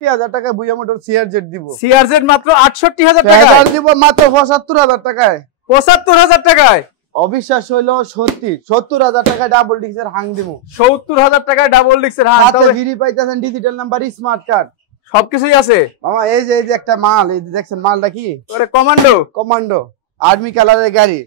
60,000 টাকায় বুয়া motor CRZ দিব। সিআরজেড মাত্র 68,000 টাকায় দিব, মাত্র 75,000 টাকায়। 75,000 টাকায় অবিশ্বাস হইলো সত্যি। 70,000 টাকায় ডাবল ডিক্সের হাং দিব। 70,000 টাকায় ডাবল ডিক্সের হাং, হাতে ফ্রি পাইতেছেন ডিজিটাল নাম্বার, স্মার্ট কার্ড, সবকিছুই আছে মামা। এই যে একটা মাল, এই যে দেখছেন মালটা কি, ওরে কমান্ডো। কমান্ডো আর্মি কালারের গাড়ি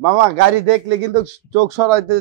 মামা। গাড়ি দেখলে কিন্তু চোখ সরাইতে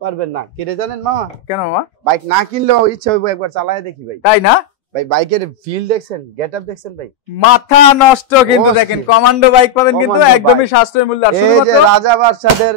পারবেন না। কেটে জানেন মামা? কেন মামা? বাইক না কিনলেও ইচ্ছা হইব একবার চালায় দেখি ভাই। তাই না ভাই? বাইকের ফিল দেখছেন, গেটআপ দেখছেন ভাই, মাথা নষ্ট। কিন্তু দেখেন কমান্ডো বাইক পাবেন কিন্তু একদমই সাশ্রয়ী মূল্যে। আর শুধুমাত্র রাজা বাদশাদের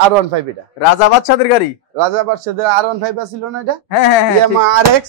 R15, এটা রাজা বাদশাদের গাড়ি। রাজা বাদশাদের R15 ছিল না এটা? হ্যাঁ হ্যাঁ ইয়ামাহা RX।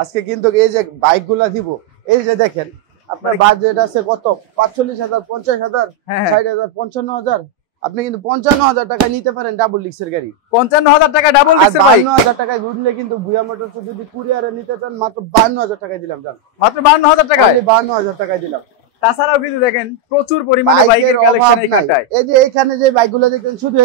আজকে কিন্তু এই যে বাইকগুলা দিব, এই যে দেখেন আপনার বাজেট আছে কত? 45,000, 50,000, 60,000, 55,000। আপনি কিন্তু 55,000 টাকা নিতে পারেন ডাবল ডিক্সের গাড়ি। 55,000 টাকা ডাবল ডিক্সের বাইক। 52,000 টাকায় ঘুরলে কিন্তু বুয়া মোটরস যদি কুরিয়ারে নিতে চান মাত্র 52,000 টাকায় দিলাম। জান, মাত্র 52,000 টাকায়, 52,000 টাকায় দিলাম। তাছাড়াও কিন্তু দেখেন প্রচুর পরিমাণে বাইকের কালেকশন এইখানটায়। এই যে এইখানে যে বাইকগুলো দেখেন, শুধু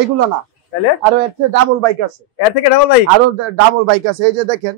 এইগুলো না, তাহলে আরো এর থেকে ডাবল বাইক আছে। এর থেকে ডাবল বাইক, আরো ডাবল বাইক আছে। এই যে দেখেন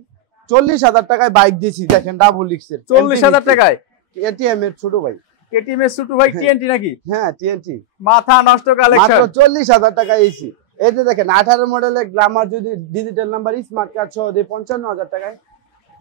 40,000 টাকায় বাইক দিছি, দেখেন ডাবল ডিক্সের। 40,000 টাকায় এটিএম এর ছোট ভাই, কেটিএম এর ছোট ভাই, টিএনটি নাকি? হ্যাঁ টিএনটি। মাথা নষ্ট কালেকশন, মাত্র 40,000 টাকায় এসি। এই যে দেখেন 18 মডেলের গ্ল্যামার যদি ডিজিটাল নাম্বার, স্মার্ট কার্ড সহ দিয়ে 55,000 টাকায়,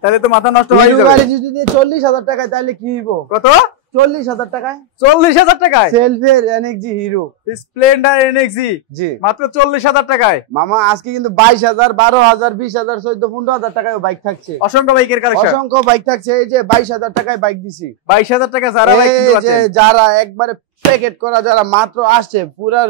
তাহলে তো মাথা নষ্ট হয়ে যাবে। গাড়ি যদি 40,000 টাকায়, তাহলে কি হইব? কত? 40,000 টাকায়। 40,000 টাকায় সেলফের এনএক্সজি হিরো স্প্লেন্ডার এনএক্সজি, জি মাত্র 40,000 টাকায়। মামা আজকে কিন্তু 22,000, 12,000, 20,000, 14,000, 15,000 টাকায় বাইক থাকছে। অসংখ্য বাইকের কালেকশন, অসংখ্য বাইক থাকছে। এই যে 22,000 টাকায় বাইক দিছি। 22,000 টাকা যারা বাইক কিনতে আছে, যারা একবারে প্যাকেট করা, যারা মাত্র আসছে পুরা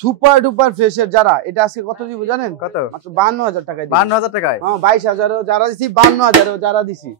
সুপার ডুপার ফ্রেশের, যারা এটা আজকে কত দিব জানেন? কত? মাত্র 52,000 টাকায়। 52,000 টাকায়। হ্যাঁ 22,000 যারা দিছি, 52,000 যারা দিছি।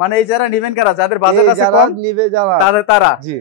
মানে এই যারা নিবেন কারা, যাদের বাজেট আছে কম, নিবে যারা, তারা। জি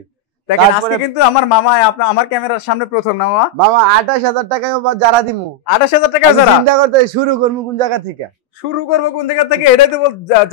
দেখেন আজকে কিন্তু আমার মামা আমার ক্যামেরার সামনে প্রথম না মামা। মামা 28,000 টাকায় যারা দিমু। 28,000 টাকায় যারা। চিন্তা করতে শুরু করবো কোন জায়গা থেকে? শুরু করবো কোন জায়গা থেকে এটাই তো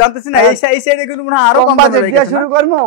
জানতেছি না। এই সাইডে কিন্তু মনে হয় আরো কম বাজেট দিয়ে শুরু করবো।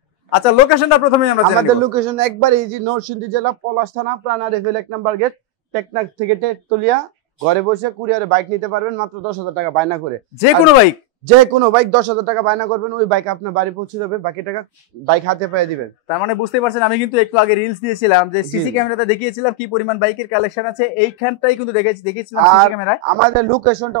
আচ্ছা লোকেশনটা প্রথমেই আমরা জানি। আমাদের লোকেশন একবার এই যে নরসিংদী জেলা পলাশ থানা, প্রাণা রেফেল 1 নাম্বার গেট, টেকনাক থেকে তেতুলিয়া। ঘরে বসে কুরিয়ারে বাইক নিতে পারবেন মাত্র 10,000 টাকা বায়না করে। যে কোনো বাইক, যে কোনো বাইক 10,000 টাকা বায়না করবেন, ওই বাইক আপনার বাড়ি পৌঁছে যাবে, বাকি টাকা বাইক হাতে পেয়ে দিবেন। তার মানে বুঝতে পারছেন, আমি কিন্তু একটু আগে রিলস দিয়েছিলাম যে সিসি ক্যামেরাতে দেখিয়েছিলাম কি পরিমাণ বাইকের কালেকশন আছে। এইখানটাই কিন্তু দেখিয়েছিলাম সিসি ক্যামেরায়। আমাদের লোকেশনটা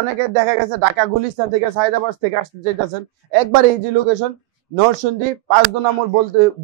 অনেকে দেখা গেছে ঢাকা গুলিস্তান থেকে, সাইদাবাদ থেকে আসতে চাইতেছেন, একবার এই যে লোকেশন নরসিংদী 5 দোনামোড়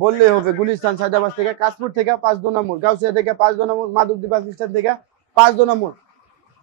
বললেই হবে। গুলিস্তান সাইদাবাদ থেকে, কাশপুর থেকে 5 দোনামোড়, গাউসিয়া থেকে 5 দোনামোড়, মাধবদী বাস স্ট্যান্ড থেকে 5 দোনামোড়,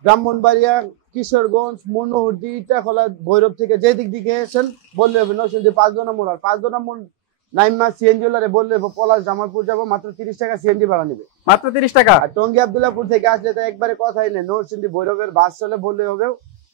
ব্রাহ্মণবাড়িয়া, কিশোরগঞ্জ, মনোহরদী, ইটাখোলা, ভৈরব থেকে যে দিক দিকে এসেন বললে হবে নরসিংদী 5 দোনামোড়। আর 5 দোনামোড় নাইমা সিএনজি ওলারে বললে হবে পলাশ জামালপুর যাবো, মাত্র 30 টাকা সিএনজি ভাড়া নেবে, মাত্র 30 টাকা। আর টঙ্গী আব্দুল্লাহপুর থেকে আসলে তো একবারে কথাই নেই, নরসিংদী ভৈরবের বাস চলে বললে হবে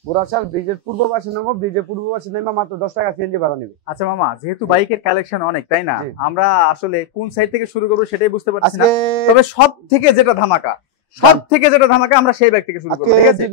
বুড়াশাল ব্রিজের পূর্ব পাশে নামো, ব্রিজের পূর্ব পাশে নেমা মাত্র 10 টাকা সিএনজি ভাড়া নেবে। আচ্ছা মামা, যেহেতু বাইকের কালেকশন অনেক, তাই না, আমরা আসলে কোন সাইড থেকে শুরু করবো সেটাই বুঝতে পারছি না। তবে সব থেকে যেটা ধামাকা আমরা সেই বাইক থেকে শুরু করবো, ঠিক আছে?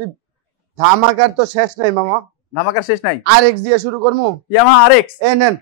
ধামাকার তো শেষ নাই মামা, ধামাকার শেষ নাই। RX দিয়ে শুরু করবো। ইয়ামাহা RX নেন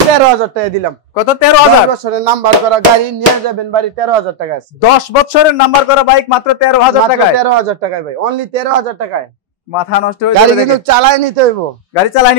13,000 টাকা দিলাম। কত? 13,000 বছরের নাম্বার করা গাড়ি নিয়ে যাবেন বাড়ি, 13,000 টাকা আছে। 10 বছরের নাম্বার করা বাইক মাত্র 13,000 টাকায়। 13,000 টাকায় ভাই, অনলি 13,000 টাকায়। মাথা নষ্ট হয়ে যাবে। গাড়ি কিন্তু চালায় নিতে হইব, গাড়ি চালায়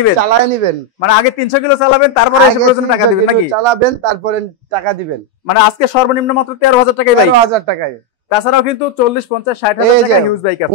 নিবেন মানে আগে 300 কিলো চালাবেন, তারপরে এসে প্রয়োজন টাকা দিবেন নাকি? চালাবেন তারপরে টাকা দিবেন। মানে আজকে সর্বনিম্ন মাত্র 13,000 টাকায় বাইক। 13,000 টাকায়। তাছাড়াও কিন্তু 40, 50, 60,000 টাকা হিউজ বাইক আছে।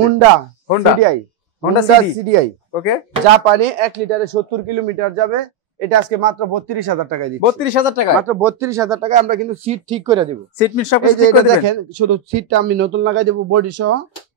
হোন্ডা সিডিআই, ওকে, জাপানি 1 লিটারে 70 কিলোমিটার যাবে। এটা আজকে মাত্র 32,000 টাকায় দিচ্ছি। 32,000 টাকা, মাত্র 32,000 টাকায় আমরা কিন্তু সিট ঠিক করে দেব। সিট মিট সব ঠিক করে দেখেন, শুধু সিটটা আমি নতুন লাগাই দেব, বডি সহ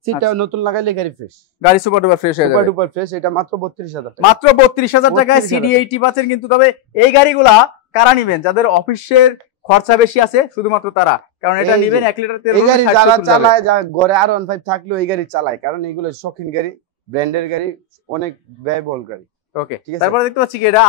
সিটটা নতুন লাগাইলে গাড়ি ফ্রেশ, গাড়ি সুপার ডুপার ফ্রেশ হয়ে যাবে। Super duper fresh. এটা মাত্র 32,000 টাকা, মাত্র 32,000 টাকায় সিডি80 পাচ্ছেন। কিন্তু তবে এই গাড়িগুলা কারা নেবেন? যাদের অফিসের খরচা বেশি আছে শুধুমাত্র তারা, কারণ এটা নেবেন 1 লিটার তেল। এই গাড়ি যারা চালায়, যা ঘরে R15 থাকলেও এই গাড়ি চালায়, কারণ এগুলো শৌখিন গাড়ি, ব্র্যান্ডের গাড়ি, অনেক ব্যয়বহুল গাড়ি। ওকে, ঠিক আছে। তারপরে দেখতে পাচ্ছি কি এটা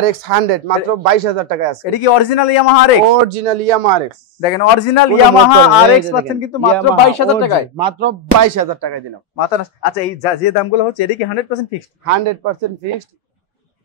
RX 100 মাত্র 22,000 টাকায় আছে। এটা কি original Yamaha RX? Original Yamaha RX, দেখেন অরিজিনাল ইয়ামাহা RX পাচ্ছেন কিন্তু মাত্র 22,000 টাকায়। মাত্র 22,000 টাকায় দিলাম। মাথা নষ্ট। আচ্ছা, এই যে দামগুলো হচ্ছে এটা কি 100% ফিক্সড? 100% ফিক্সড।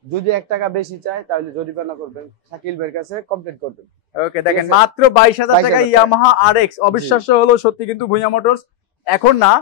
যদি 1 টাকা বেশি চায় তাহলে জরিমানা করবেন, শাকিল ভাইয়ের কাছে কমপ্লিট করবেন। ওকে, দেখেন মাত্র 22,000 টাকায় ইয়ামাহা RX। অবিশ্বাস্য হলো সত্যি, কিন্তু ভুঁইয়া মোটরস এখন না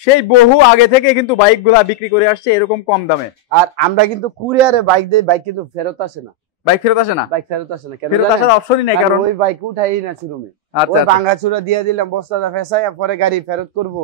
সেই বহু আগে থেকে কিন্তু বাইক গুলা বিক্রি করে আসছে এরকম কম দামে। আর আমরা কিন্তু কুরিয়ারে বাইক দেই, বাইক কিন্তু ফেরত আসে না। বাইক ফেরত আসে না? বাইক ফেরত আসে না কেন? ফেরত আসার অপশনই নাই, কারণ ওই বাইক উঠাই না শোরুমে। আচ্ছা, ভাঙা চূড়া দিয়ে দিলাম, বস্তাটা ফেসাই পরে গাড়ি ফেরত করব,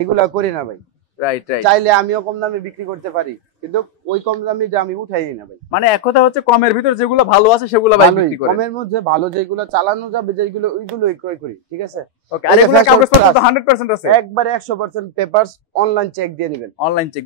এগুলা করি না ভাই। Right right. চাইলে আমিও কম দামে বিক্রি করতে পারি, কিন্তু ওই কম দামে আমি উঠাই না ভাই। মানে এক কথা হচ্ছে কমের ভিতর যেগুলো ভালো আছে সেগুলো বাইক বিক্রি করে, কমের মধ্যে ভালো যেগুলো চালানো যাবে যেগুলো ওইগুলোই ক্রয় করি। ঠিক আছে? ওকে। আর এগুলো কাগজপত্র তো 100% আছে? একবারে 100% পেপারস, অনলাইন চেক দিয়ে নেবেন। অনলাইন চেক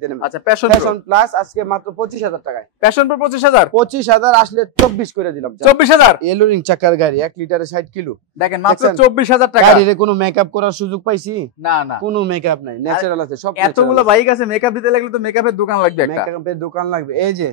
দিয়ে নেবেন। আচ্ছা, প্যাশন প্লাস আজকে মাত্র 25000 টাকায়। Passion pro 25000? 25000 আসলে 24 করে দিলাম। 24000? এলোরিং চাকার গাড়ি 1 লিটারে 60 কিলো। দেখেন মাত্র 24000 টাকা। গাড়িতে কোনো মেকআপ করার সুযোগ পাইছি? না না, কোনো মেকআপ নাই, ন্যাচারাল আছে সব। এতগুলো বাইক আছে, মেকআপ দিতে লাগলে তো মেকআপের দোকান লাগবে একটা। মেকআপের দোকান লাগবে। এই যে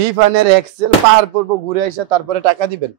লিফানের এক্সেল পাহাড় পর্ব ঘুরে এসে তারপরে টাকা দিবেন।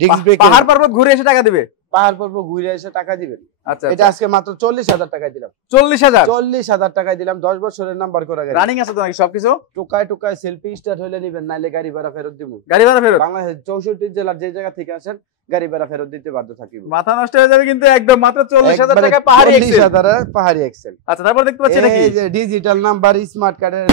ডিস্ক ব্রেক পাহাড় পর্বত ঘুরে এসে টাকা দিবে? পাহাড় পর্ব ঘুরে এসে টাকা দিবেন। আচ্ছা, এটা আজকে মাত্র 40000 টাকায় দিলাম। 40000 টাকায় দিলাম। 10 বছরের নাম্বার করা গাড়ি। রানিং আছে তো নাকি সবকিছু? টুকায় সেলফি স্টার্ট হইলে নিবেন, নাইলে গাড়ি ভাড়া ফেরত দিব। গাড়ি ভাড়া ফেরত? বাংলাদেশ 64 জেলার যে জায়গা থেকে আসেন গাড়ি ভাড়া ফেরত দিতে বাধ্য থাকিব। মাথা নষ্ট হয়ে যাবে কিন্তু একদম। মাত্র 40000 টাকা পাহাড়ি এক্সেল। 40000 পাহাড়ি এক্সেল। আচ্ছা, তারপর দেখতে পাচ্ছেন নাকি এই যে ডিজিটাল নাম্বার স্মার্ট কার্ডের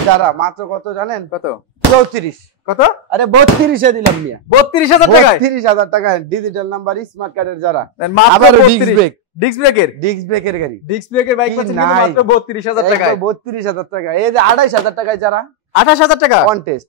যারা মাত্র কত জানেন? কত? 34। কত? আরে 32 এ দিলাম মিয়া। 32000 টাকা? 32000 টাকা ডিজিটাল নাম্বার স্মার্ট কার্ডের যারা। মাত্র 32। ডিস্ক ব্রেকের গাড়ি, ডিস্ক ব্রেকের বাইক পাচ্ছেন কিন্তু মাত্র 32000 টাকায়। 32000 টাকা। এই যে 28000 টাকায় যারা। 28000 টাকা অন টেস্ট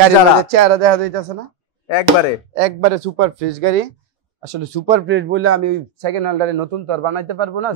গাড়ির মধ্যে চেহারা দেখা যাইতাছে না? একবারে সুপার ফ্রেশ গাড়ি। আসলে সুপার ফ্রেশ বলে আমি ওই সেকেন্ড হ্যান্ডারে নতুন তো আর বানাইতে পারবো না।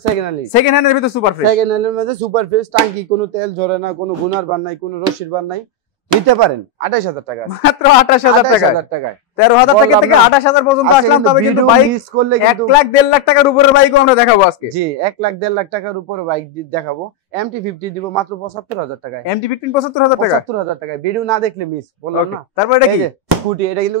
সেকেন্ড হ্যান্ডের ভিতর সুপার ফ্রেশ। সেকেন্ড হ্যান্ডের মধ্যে সুপার ফ্রেশ, টাঙ্কি কোনো তেল ঝরে না, কোনো গুনার বান নাই, কোনো রশির বান নাই। নিতে পারেন 28000 টাকা। মাত্র 28000 টাকায়। 13000 টাকা থেকে 28000 পর্যন্ত আসলাম। তবে কিন্তু বাইক মিস করলে 1 লাখ 1.5 লাখ টাকার উপরের বাইকও আমরা দেখাবো আজকে। জি, 1 লাখ 1.5 লাখ টাকার উপরে বাইক দেখাবো। MT-50 দিব মাত্র 75000 টাকায়। MT-15 75000 টাকা? 75000 টাকায়। ভিডিও না দেখলে মিস, বললাম না। তারপর এটা কি? স্কুটি। এটা কিন্তু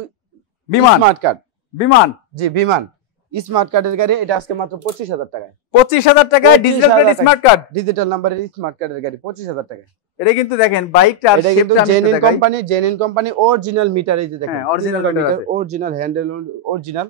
বিমান স্মার্ট কার্ড। বিমান? জি, বিমান স্মার্ট কার্ডের গাড়ি। এটা আজকে মাত্র 25000 টাকায়। 25000 টাকায় digital plate smart card, digital নাম্বারের স্মার্ট কার্ডের গাড়ি 25000 টাকায়। এটা কিন্তু দেখেন বাইকটা আর শেপটা আমি দেখাই। Genuine company original metre. এই যে দেখেন original metre, original handle original,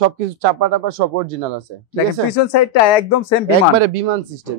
সবকিছু চাপা টাপা সব অরিজিনাল আছে। ঠিক আছে? পিছন সাইডটা একদম সেম বিমান, একবারে বিমান সিস্টেম।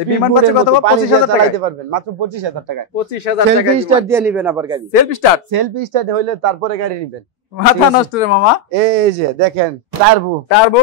এই বিমান পাচ্ছে কত? 25000 টাকা চালাতে পারবেন মাত্র 25000 টাকায়। 25000 টাকা সেলফি স্টার্ট দিয়ে নেবেন আবার গাড়ি। সেলফি স্টার্ট হইলে তারপরে গাড়ি নেবেন। মাথা নষ্ট রে মামা। এই যে দেখেন টার্বো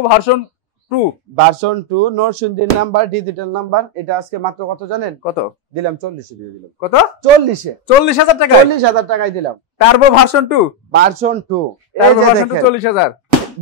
ভার্সন 2 নরসিংদীর নাম্বার, ডিজিটাল নাম্বার। এটা আজকে মাত্র কত জানেন? কত দিলাম? 40 দিয়ে দিলাম। কত? 40000 টাকা। 40000 টাকায় দিলাম। টার্বো ভার্সন 2 এই যে দেখেন 40000।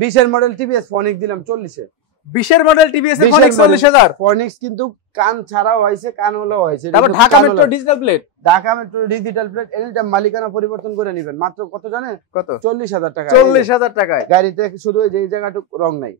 20 এর মডেল টিভিএস ফনিক দিলাম 40 এ। 20 এর মডেল টিভিএস এর ফনিক 40000। ফনিক্স কিন্তু কান ছাড়াও হইছে, কান হলো হইছে। তারপর Dhaka metro digital plate. Dhaka metro digital plate anytime মালিকানা পরিবর্তন করে নেবেন। মাত্র কত জানেন? কত? 40000 টাকা। 40000 টাকায় গাড়িতে শুধু এই জায়গাটুকু রং নাই,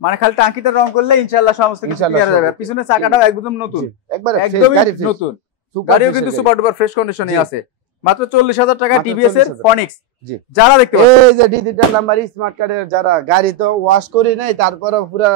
মানে খালি টাঙ্কিতে রং করলে ইনশাআল্লাহ সমস্ত কিছু ক্লিয়ার হয়ে যাবে। পিছনে চাকাটাও একদম নতুন, একদমই নতুন। গাড়িও কিন্তু সুপার ডুপার ফ্রেশ কন্ডিশনে আছে। মাত্র 40000 টাকা টিভিএস এর ফনিক্স। জি, যারা দেখতে পাচ্ছেন এই যে ডিজিটাল নাম্বার স্মার্ট কার্ডের যারা গাড়ি তো ওয়াশ করি নাই, তারপরে পুরো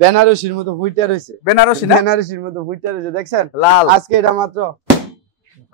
বেনারসির মতো ফুইটা রইছে। বেনারসির মতো ফুইটা রইছে, দেখছেন লাল। আজকে এটা মাত্র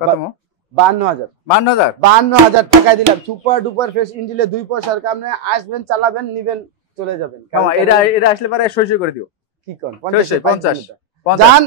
কত? 52000 টাকায় দিলাম। সুপার ডুপার ফ্রেশ ইঞ্জিনে 2 পয়সার কাম নেই। আসবেন, চালাবেন, নিবেন, চলে যাবেন। এটা আসলে পরে সই করে দিও। কি কোন 50 জান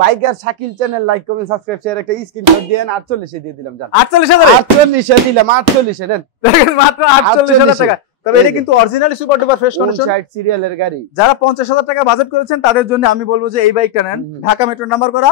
biker Shakil channel like comment subscribe share একটা স্ক্রিনশট দেন। 48 এ দিয়ে দিলাম। জান 48 এ দিলাম। 48 এ দেন। দেখেন মাত্র 48000 টাকা। তবে এটা কিন্তু originally super duper fresh condition 60 সিরিয়ালের গাড়ি। যারা 50000 টাকা বাজেট করেছেন তাদের জন্য আমি বলবো যে এই বাইকটা নেন। ঢাকা মেট্রো নাম্বার করা,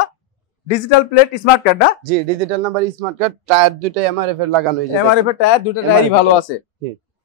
ডিজিটাল প্লেট স্মার্ট কার্ড। জি, digital number smart card, tyre দুটো এমআরএফ এর লাগানো হয়েছে। এমআরএফ এর টায়ার দুটো টায়ারই ভালো আছে।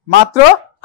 মাত্র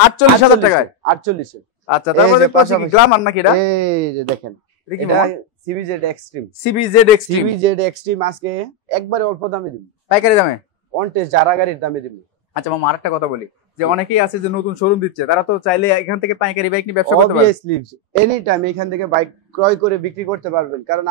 48000 টাকায়। 48 এ। আচ্ছা, তারপরে পাশে কি গ্ল্যামার নাকি এটা? এই যে দেখেন এটা সিবিজেড এক্সট্রিম। সিবিজেড এক্সট্রিম আজকে একবারে অল্প দামে দিব, পাইকারি দামে, অন টেস্ট যারা গাড়ির দামে দিব। আচ্ছা মামা, আরেকটা কথা বলি, যে অনেকেই আছে যে নতুন শোরুম দিচ্ছে, তারা তো চাইলে এখান থেকে পাইকারি বাইক নিয়ে ব্যবসা করতে পারে। অবভিয়াসলি এনি টাইম এখান থেকে বাইক ক্রয় করে বিক্রি করতে পারবেন। কারণ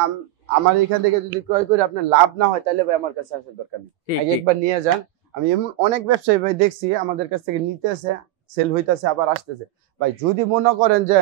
আমার এখান থেকে যদি ক্রয় করে আপনার লাভ না হয় তাহলে ভাই আমার কাছে আসার দরকার নেই। আগে একবার নিয়ে যান। আমি এমন অনেক ব্যবসায়ী ভাই দেখছি আমাদের কাছ থেকে নিতেছে, সেল হইতাছে, আবার আসতেছে। ভাই যদি মনে করেন যে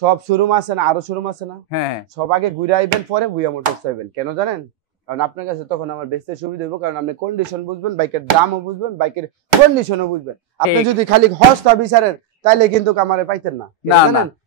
সব শোরুম আছে না, আরো শোরুম আছে না, হ্যাঁ, সব আগে ঘুরে আইবেন, পরে ভুইয়া মোটরস আইবেন। কেন জানেন? কারণ আপনার কাছে তখন আমার বেচতে সুবিধা হবে। কারণ আপনি কন্ডিশন বুঝবেন, বাইকের দামও বুঝবেন, বাইকের কন্ডিশনও বুঝবেন। আপনি যদি খালি হস্তা বিচারেন তাইলে কিন্তু আমারে পাইতেন না।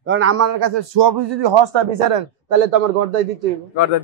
কারণ আমার কাছে সবই যদি হস্তা বিচারেন তাহলে তো আমার গর্দাই দিতে হইব, গর্দা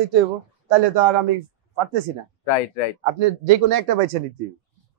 দিতে হইব, তাহলে তো আর আমি পারতেছি না। রাইট রাইট, আপনি যে কোনো একটা বাইছে নিতে হইব,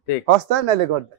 ঠিক, সস্তা নালে গর্দা।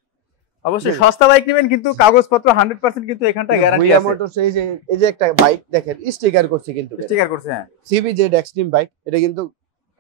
অবশ্যই সস্তা বাইক নেবেন, কিন্তু কাগজপত্র 100% কিন্তু এখানটা গ্যারান্টি আছে। মোটরস এই যে একটা বাইক দেখেন স্টিকার করছে, কিন্তু স্টিকার করছে, হ্যাঁ, সিবিজেড এক্সট্রিম বাইক, এটা কিন্তু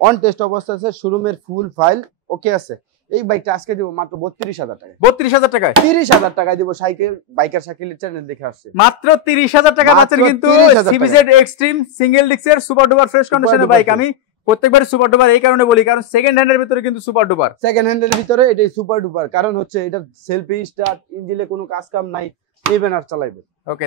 অন টেস্ট অবস্থা আছে, শোরুমের ফুল ফাইল ওকে আছে। এই বাইকটা আজকে দিব মাত্র 32,000 টাকা। 32,000 টাকায়, 30,000 টাকায় দিব। সাইকেল বাইকার সাইকেলের চ্যানেল দেখে আসছে, মাত্র 30,000 টাকা পাচ্ছেন কিন্তু সিবিজেড এক্সট্রিম সিঙ্গেল ডিস্কের সুপার ডুপার ফ্রেশ কন্ডিশনের বাইক। আমি প্রত্যেকবার সুপার ডুপার এই কারণে বলি, কারণ সেকেন্ড হ্যান্ডের ভিতরে কিন্তু সুপার ডুপার, সেকেন্ড হ্যান্ডের ভিতরে এটাই সুপার ডুপার। কারণ হচ্ছে এটা সেলফি স্টার্ট, ইঞ্জিনে কোনো কাজ কাম নাই, ইভেন আর চালাইবে। ওকে,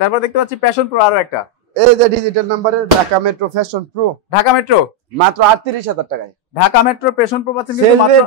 তারপর দেখতে পাচ্ছি প্যাশন প্রো, আরো একটা এই যে ডিজিটাল নাম্বারে Dhaka metro fashion pro, Dhaka metro মাত্র 38,000 টাকায়। ঢাকা মেট্রো প্যাশন প্রো পাচ্ছেন কিন্তু মাত্র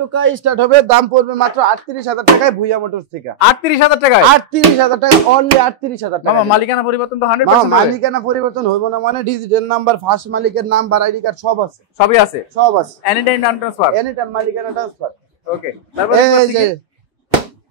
টুকায় স্টার্ট হবে, দাম পড়বে মাত্র 38,000 টাকায় ভুইয়া মোটরস থেকে। 38,000 টাকায়, 38,000 টাকা, অনলি 38,000 টাকা। মালিকানা পরিবর্তন তো 100% মালিকানা পরিবর্তন হইব না মানে ডিজিটাল নাম্বার, ফার্স্ট মালিকের নাম্বার, আইডি কার্ড সব আছে, সবই আছে, সব আছে। Any time transfer, any time মালিকানা ট্রান্সফার। ওকে, তারপর এই যে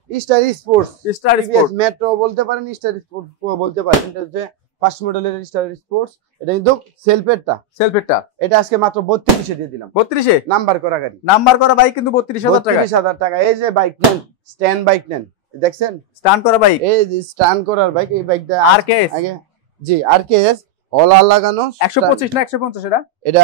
star sports, star sports metro বলতে পারেন, স্টার স্পোর্টস বলতে পারেন। এটা হচ্ছে ফার্স্ট মডেলের স্টার স্পোর্টস, এটা কিন্তু সেলফেরটা। এটা আজকে মাত্র 32,000 দিয়ে দিলাম। 32,000 নাম্বার করা গাড়ি, নাম্বার করা বাইক কিন্তু 32,000 টাকা। 32,000 টাকা। এই যে বাইক নেন, স্ট্যান্ড বাইক নেন, দেখছেন স্ট্যান্ড করা বাইক, এই যে স্ট্যান্ড করার বাইক। এই বাইকটা আরকেএস, আগে জি আরকেএস হলা লাগানো 125 না 150, এটা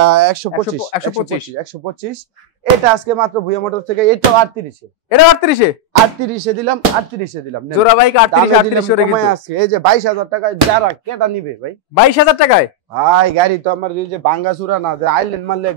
125। এটা আজকে মাত্র ভুইয়া মোটরস থেকে, এটাও 38 এটা 38 দিলাম, 38 দিলাম। জোড়া বাইক 38 করে কিন্তু আজকে এই যে 22,000 টাকায় যারা কেটা নিবে ভাই, 22,000 টাকায় ভাই গাড়ি তো আমার যে ভাঙ্গা চুরা না, যে আইল্যান্ড মারলে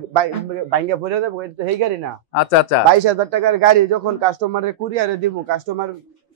ভাঙ্গা পড়ে যাবে, এটা তো এই গাড়ি না। আচ্ছা আচ্ছা, 22,000 টাকার গাড়ি যখন কাস্টমারের কুরিয়ারে দিব, কাস্টমার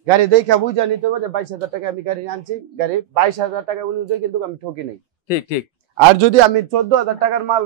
গাড়ি দেখা বুঝা নিতে হবে যে 22,000 টাকা আমি গাড়ি আনছি, গাড়ি 22,000 টাকা অনুযায়ী কিন্তু আমি ঠকি নাই। ঠিক ঠিক। আর যদি আমি 14,000 টাকার মাল,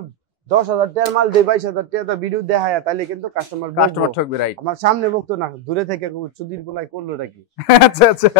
10,000 টাকার মাল দেই, 22,000 টাকা ভিডিও দেখায়, তাহলে কিন্তু কাস্টমার ঠকবে। রাইট, আমার সামনে বকতো না, দূরে থেকে সুদিন পোলাই করলো নাকি। আচ্ছা আচ্ছা,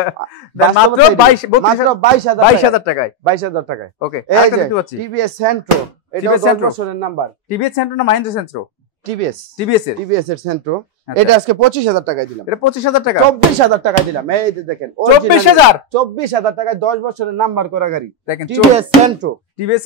মাত্র 22,000 টাকায়, 22,000 টাকায়। ওকে, এই যে টিভিএস সেন্ট্রো, এটা 10 বছরের নাম্বার। টিভিএস সেন্ট্রো না মাহিন্দ্রা সেন্ট্রো? টিভিএস এর সেন্ট্রো, এটা আজকে 25,000 টাকায় দিলাম। এটা 25,000 টাকা, 24,000 টাকায় দিলাম। এই যে দেখেন 24,000 টাকায় 10 বছরের নাম্বার করা গাড়ি, দেখেন টিভিএস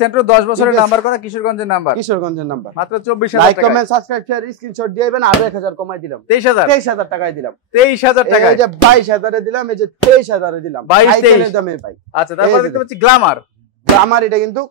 সেন্ট্রো 10 বছরের নাম্বার করা, কিশোরগঞ্জের নাম্বার, মাত্র 24,000 টাকা। Like comment subscribe share screenshot দিয়ে দিবেন। আরো 1,000 কমাই দিলাম, 23,000 টাকায় দিলাম। 23,000 টাকায়, এই যে 22,000 এ দিলাম, এই যে 23,000 এ দিলাম, 22,000 দামে পাই। আচ্ছা, তারপর দেখতে পাচ্ছি গ্ল্যামার, এটা কিন্তু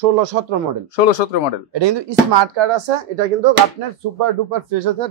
16-17 মডেল। এটা কিন্তু স্মার্ট কার্ড আছে, এটা কিন্তু আপনার সুপার ডুপার ফ্রেশ আছে।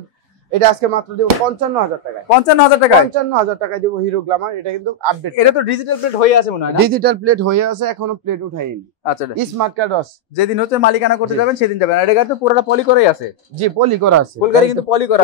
এটা আজকে মাত্র দেব 55,000 টাকায়। 55,000 টাকায় দেব হিরো গ্ল্যামার। এটা কিন্তু আপডেট, এটা তো ডিজিটাল প্লেট হয়ে আছে মনে হয় না? ডিজিটাল প্লেট হয়ে আছে, এখনো প্লেট উঠাইনি। আচ্ছা, স্মার্ট কার্ড আছে, যেদিন হচ্ছে মালিকানা করতে যাবেন সেদিন যাবেন। আর এটা তো পুরোটা পলি করেই আছে। জি, পলি করা আছে, ফুল গাড়ি কিন্তু পলি করা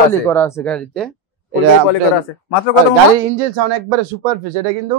আছে গাড়িতে। পলি করা আছে। মাত্র কত? গাড়ির ইঞ্জিন সাউন্ড একবারে সুপার ফ্রেশ। এটা কিন্তু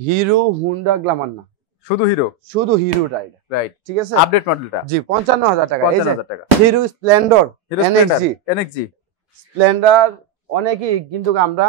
হিরো হুন্ডা গ্ল্যামার না, শুধু হিরো রাইট, ঠিক আছে, আপডেট মডেলটা। জি 55,000 টাকা। 55,000 টাকা। হিরো স্প্লেন্ডার এনএক্সজি স্প্লেন্ডার অনেকেই কিন্তু আমরা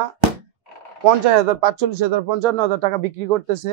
50,000, 45,000, 55,000 টাকা বিক্রি করতেছে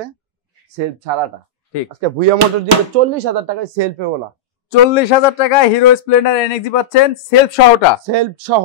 সেলফ ছাড়াটা। ঠিক, আজকে ভুইয়া মোটর দিবে 40,000 টাকায় সেলফে ওলা। 40,000 টাকায় হিরো স্প্লেন্ডার এনএক্সজি পাচ্ছেন সেলফ সহটা, সেলফ সহ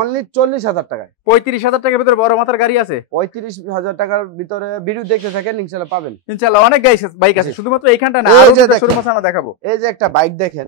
অনলি 40,000 টাকায়। 35,000 টাকার ভিতরে বড় মাথার গাড়ি আছে। 35,000 টাকার ভিতরে ভিডিও দেখতে থাকেন, ইনশাআল্লাহ পাবেন। ইনশাআল্লাহ অনেক বাইক আছে, শুধুমাত্র এইখানটা না, আরো একটা শোরুম আছে আমরা দেখাবো। এই যে একটা বাইক দেখেন,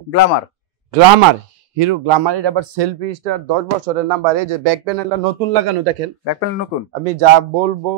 গ্ল্যামার হিরো গ্ল্যামার। এটা আবার সেলফি স্টার, 10 বছরের নাম্বার। এই যে ব্যাক প্যানেলটা নতুন লাগানো, দেখেন ব্যাক প্যানেল নতুন। আমি যা বলবো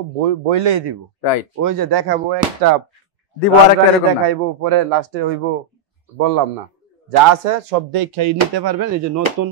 বইলেই দিব। রাইট, ওই যে দেখাবো একটা দিব, আরেকটা দেখাইবো, পরে লাস্টে হইব বললাম না, যা আছে সব দেখে নিতে পারবেন। এই যে নতুন,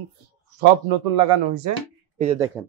সব নতুন লাগানো হয়েছে। এই যে দেখেন,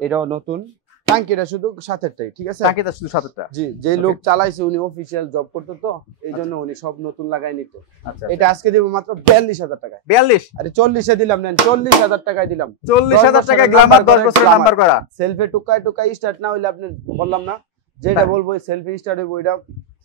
এটাও নতুন। টাঙ্কিটা শুধু সাথেরটাই, ঠিক আছে, টাঙ্কিটা শুধু সাথেরটা। জি, যে লোক চালাইছে উনি অফিসিয়াল জব করতো, তো এই জন্য উনি সব নতুন লাগাই নিত। আচ্ছা, এটা আজকে দিব মাত্র 42,000 টাকায়। 42? আরে 40 এ দিলাম, নেন 40,000 টাকায় দিলাম। 40,000 টাকায় গ্ল্যামার, 10 বছরের নাম্বার করা। সেলফে টুকায় স্টার্ট না হইলে আপনি বললাম না, যেটা বলবো সেলফি স্টার্ট হইব, এটা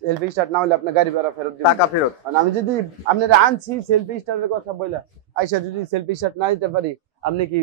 সেলফি স্টার্ট না হলে আপনার গাড়ি ভাড়া ফেরত দিবেন, টাকা ফেরত। আর আমি যদি আপনারা আনছি সেলফি স্টার্টের কথা বইলা, আইসা যদি সেলফি স্টার্ট না দিতে পারি, আপনি কি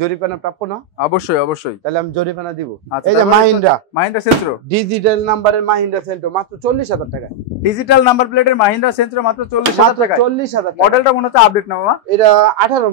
জরিমানা প্রাপ্য না? অবশ্যই, তাহলে আমি জরিমানা দিব। এই যে মাহিন্দ্রা সেন্ট্রো ডিজিটাল নাম্বারের মাহিন্দ্রা সেন্ট্রো মাত্র 40,000 টাকা। ডিজিটাল নাম্বার প্লেটের মাহিন্দ্রা সেন্ট্রো মাত্র 40,000 টাকা। 40,000 টাকা। মডেলটা মনে হচ্ছে আপডেট না মামা? এটা 18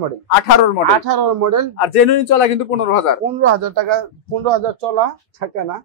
মডেল। আর জেনুইন চলা কিন্তু 15,000 টাকা। 15,000 চলা টাকা না,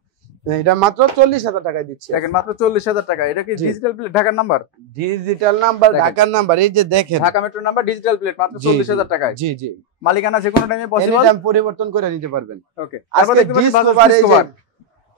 এটা মাত্র 40,000 টাকায় দিচ্ছি। দেখেন মাত্র 40,000 টাকা। এটা কি ডিজিটাল প্লেট ঢাকার নাম্বার? ডিজিটাল নাম্বার ঢাকার নাম্বার, এই যে দেখেন Dhaka metro number digital plate মাত্র 40,000 টাকায়। জি জি, মালিকানা যে কোনো টাইমে পসিবল, এনি টাইম পরিবর্তন করে নিতে পারবেন। ওকে। আজকে ডিসকভার এই যে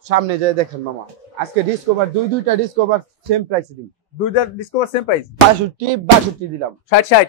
সামনে যায় দেখেন মামা, আজকে ডিসকভার দুইটা ডিসকভার সেম প্রাইসে দিই। দুইটা ডিসকভার সেম প্রাইস 62 দিলাম। 60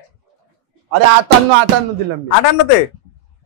আরে 58 দিলাম। 58 তে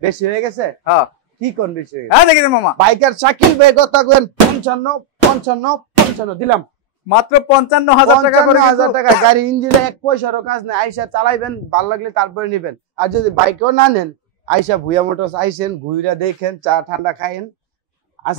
বেশি হয়ে গেছে? হ্যাঁ। কি কোন বেশি হয়ে গেছে? হ্যাঁ দেখেন মামা, বাইকার শাকিল ভাই কথা কইন 55 দিলাম মাত্র 55,000 টাকা করে। 55,000 টাকা গাড়ি, ইঞ্জিনে এক পয়সারও কাজ নাই। আইসা চালাইবেন, ভালো লাগলে তারপরে নেবেন। আর যদি বাইকও না নেন, আইসা ভুয়া মোটরস আইসেন, ঘুইরা দেখেন, চা ঠান্ডা খাইেন,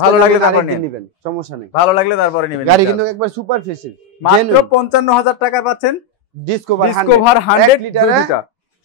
ভালো লাগলে তারপরে নেবেন, সমস্যা নেই। ভালো লাগলে তারপরে নেবেন। গাড়ি কিন্তু একবার সুপার ফেসিল, মাত্র 55,000 টাকা পাচ্ছেন ডিসকভার 100 লিটারে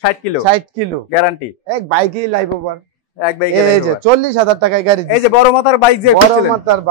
60 কিলো 60 কিলো গ্যারান্টি। এক বাইকই লাইভ ওভার, এক বাইকে এই যে 40,000 টাকায় গাড়ি। এই যে বড় মাথার বাইক, যে বড় মাথার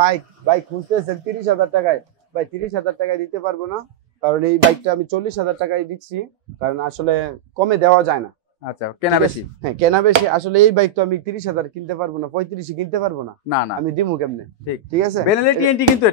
বাইক খুঁজতেছেন 30,000 টাকায়, ভাই 30,000 টাকায় দিতে পারবো না, কারণ এই বাইকটা আমি 40,000 টাকায় দিচ্ছি, কারণ আসলে কমে দেওয়া যায় না। আচ্ছা, কেনা বেশি। হ্যাঁ, কেনা বেশি। আসলে এই বাইক তো আমি 30,000 কিনতে পারবো না, 35 কিনতে পারবো না। না না, আমি দিমু কেমনে? ঠিক আছে। বেনেলি টিএনটি কিন্তু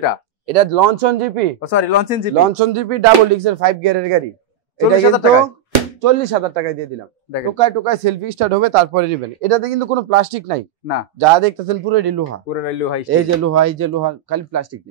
এটা লঞ্চন জিপি, সরি লঞ্চন জিপি ডাবল ডিক্সের 5 গিয়ারের গাড়ি। এটা কিন্তু 40,000 টাকায় দিয়ে দিলাম। টোকায় সেলফি স্টার্ট হবে, তারপরে নেবেন। এটাতে কিন্তু কোনো প্লাস্টিক নাই না, যা দেখতেছেন পুরোই লোহা। এই যে লোহা, খালি প্লাস্টিক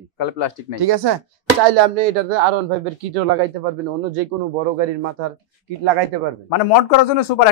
নেই, ঠিক আছে। চাইলে আপনি এটাতে R15 এর কিটও লাগাইতে পারবেন, অন্য যে কোনো বড় গাড়ির মাথার কিট লাগাইতে পারবেন। মানে মড করার জন্য সুপার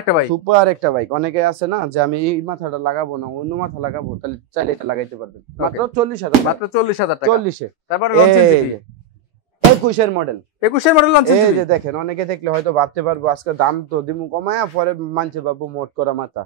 একটা বাইক। অনেকে আছে না যে আমি এই মাথাটা লাগাবো না, অন্য মাথা লাগাবো, তাহলে চাইলে এটা লাগাইতে পারবেন। মাত্র 40,000, মাত্র 40,000 টাকা। 40-এ। তারপরে লঞ্চন জিপি 21 মডেল লঞ্চন জিপি। এই যে দেখেন, অনেকে দেখলে হয়তো ভাবতে পারবো আজকে দাম তো দিমু কমায়া, পরে মানছে বাবু মোট করা মাথা।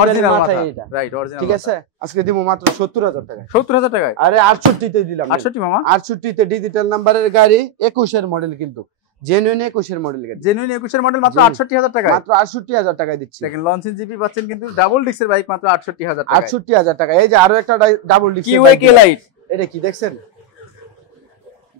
অরিজিনাল মাথা এটা, রাইট, অরিজিনাল। ঠিক আছে। আজকে দিমু মাত্র 70,000 টাকা। 70,000 টাকায়? আরে 68 তে দিলাম। 68 মামা? 68 তে ডিজিটাল নাম্বারের গাড়ি, 21 এর মডেল, কিন্তু জেনুইন 21 এর মডেল গাড়ি। জেনুইন 21 এর মডেল মাত্র 68,000 টাকায়। মাত্র 68,000 টাকায় দিচ্ছি। দেখেন লঞ্চন জিপি পাচ্ছেন কিন্তু ডাবল ডিক্সের বাইক মাত্র 68,000 টাকায়। 68,000 টাকা। এই যে আরো একটা ডাবল ডিক্স কিউএকে লাইট, এটা কি দেখছেন?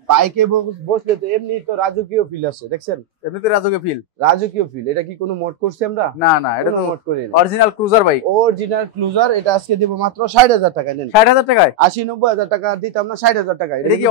বাইকে বসলে তো এমনি তো রাজকীয় ফিল আসে, দেখছেন? এমনিতে রাজকীয় ফিল। এটা কি কোনো মোড করছি আমরা? না না, এটা তো মোড করি না। Original cruiser bike, original cruiser. এটা আজকে দেব মাত্র 60,000 টাকায়। নেন 60,000 টাকায়। 80-90,000 টাকা দিতাম না, 60,000 টাকায়। এটা কি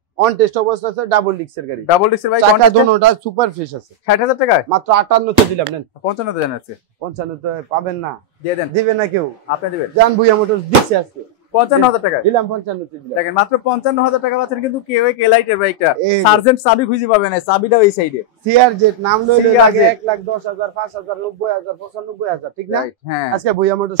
অন টেস্ট অবস্থা আছে, ডাবল ডিক্সের গাড়ি, ডাবল ডিক্সের বাইক, চাকা দুটোটা সুপার ফ্রেশ আছে। 60,000 টাকায় মাত্র 58 তে দিলাম। নেন 55 তে জানাচ্ছে। 55 তে পাবেন না, দিয়ে দেন। দিবেন না কেউ, আপনি দিবেন। জান ভুইয়া মোটরস দিচ্ছে আজকে 55,000 টাকা দিলাম। 55 তে দিলাম। দেখেন মাত্র 55,000 টাকা পাচ্ছেন কিন্তু কিউএকে লাইটের বাইকটা। সার্জেন্ট চাবি খুঁজে পাবেন না, চাবিটা ওই সাইডে। সিআরজেড নাম লইলে লাগে 1,10,000, 5,000, 90,000, 95,000, ঠিক না? হ্যাঁ। আজকে ভুইয়া মোটরস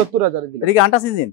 70,000 এ দিলাম। এটা কি আন্টাস ইঞ্জিন?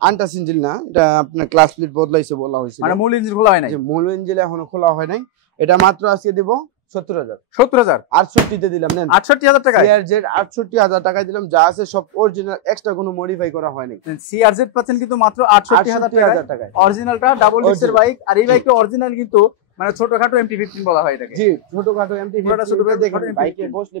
আন্টাস ইঞ্জিন না, এটা আপনার ক্লাস প্লেট বদলাইছে বলা হয়েছিল, মানে মূল ইঞ্জিন খোলা হয় নাই। মূল ইঞ্জিন এখনো খোলা হয় নাই। এটা মাত্র আজকে দিব 70,000। 68 তে দিলাম। নেন 68,000 টাকা। সিআরজেড 68,000 টাকা দিলাম, যা আছে সব অরিজিনাল, এক্সট্রা কোনো মডিফাই করা হয়নি। সিআরজেড পাচ্ছেন কিন্তু মাত্র 68,000 টাকা। অরিজিনালটা ডাবল ডিক্সের বাইক, আর এই বাইকটা অরিজিনাল কিন্তু মানে ছোটখাটো MT-15 বলা হয় এটাকে। জি, ছোটখাটো MT-15 দেখেন, বাইকে বসলে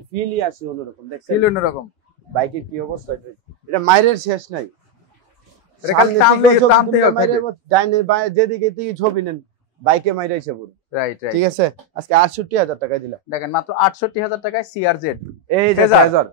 ফিলই আসে অন্যরকম, দেখছেন? ফিল অন্যরকম। বাইকের কি অবস্থা, এটা মাইরের শেষ নাই। এটা খালি টানতে ডাইনে বায়ে যেদিকে থেকে ছবি নেন, বাইকে মাইরে এসে পুরো। রাইট, ঠিক আছে। আজকে 68,000 টাকায় দিলাম। দেখেন মাত্র 68,000 টাকায় সিআরজেড। এই যে 1000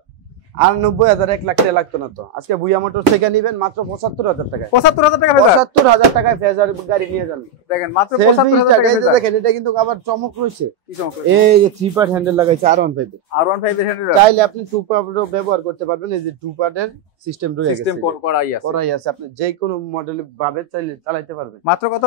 আর 90,000, 1 লাখ টাকা লাগতো না তো। আজকে ভুইয়া মোটরস থেকে নিবেন মাত্র 75,000 টাকা। 75,000 টাকা? 75,000 টাকায় ফেজার গাড়ি নিয়ে যান। দেখেন মাত্র 75,000 টাকা। দেখেন এটা কিন্তু আবার চমক রয়েছে। কি চমক? এই যে 3 পার্ট হ্যান্ডেল লাগাইছে R15 এর। R15 এর হ্যান্ডেল চাইলে আপনি 2 পার্টও ব্যবহার করতে পারবেন। এই যে 2 পার্টের সিস্টেম রয়েছে, সিস্টেম করাই আছে। আপনি যে কোনো মডেলে ভাবে চাইলে চালাতে পারবেন। মাত্র কত?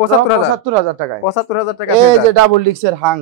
75,000 টাকায়। 75,000 টাকা। এই যে ডাবল ডিক্সের হাং,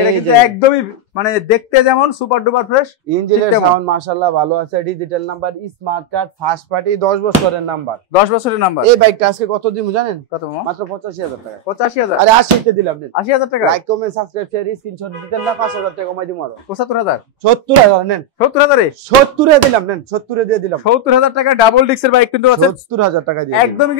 এটা কিন্তু একদমই মানে দেখতে যেমন সুপার ডুপার ফ্রেশ। ইঞ্জিনের সাউন্ড মাশাআল্লাহ ভালো আছে। Digital number, smart card, first party, 10 বছরের নাম্বার। 10 বছরের নাম্বার। এই বাইকটা আজকে কত দিমু জানেন? কত? মাত্র 85,000 টাকা। 85,000? আরে 80 তে দিলাম। 80,000 টাকা। Like, comment, subscribe, share, screenshot দিতেন না, 5,000 টাকা কমাই দিমু। আরো 75,000? 70,000 নেন। 70,000 এ? 70 এ দিলাম। নেন 70 এ দিয়ে দিলাম। 70,000 টাকা ডাবল ডিক্সের বাইক কিন্তু আছে। 70,000 টাকা দিয়ে একদমই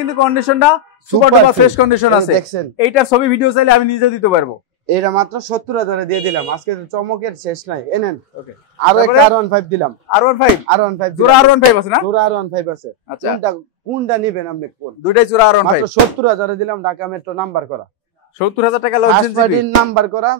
কিন্তু কন্ডিশনটা সুপার ডুপার ফ্রেশ কন্ডিশন আছে। দেখছেন? এইটার ছবি ভিডিও চাইলে আমি নিজে দিতে পারবো। এটা মাত্র 70,000 এ দিয়ে দিলাম। আজকে চমকের শেষ নাই। এনেন। ওকে। আরো একটা R15 দিলাম। R15 জোড়া R15 আছে না? জোড়া R15 আছে। আচ্ছা, কোনটা নেবেন আপনি? কোন? দুইটাই জোড়া R15। মাত্র 70,000 এ দিলাম, ঢাকা মেট্রো নাম্বার করা। 70,000 টাকা লঞ্চন জিপি নাম্বার করা,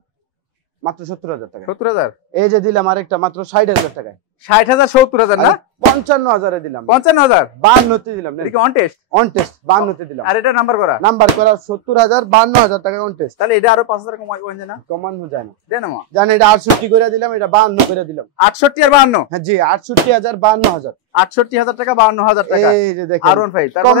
মাত্র 70,000 টাকা। 70,000। এই যে দিলাম আরেকটা মাত্র 60,000 টাকায়। 60,000 70,000 না? 55,000 এ দিলাম। 55,000 52 তে দিলাম। এটা কি অন টেস্ট? অন টেস্ট 52 তে দিলাম। আর এটা নাম্বার করা? নাম্বার করা 70,000 52,000 টাকা অন টেস্ট। তাহলে এটা আরো 5,000 কমাই যায় না? কমানো যায় না। দেন মা। জান এটা 68 করে দিলাম, এটা 52 করে দিলাম। 68 আর 52? হ্যাঁ জি, 68,000 52,000। 68,000 টাকা 52,000 টাকা। এই যে দেখেন R15 তারপরে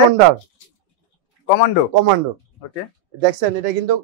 কমান্ডো। ওকে, দেখছেন এটা কিন্তু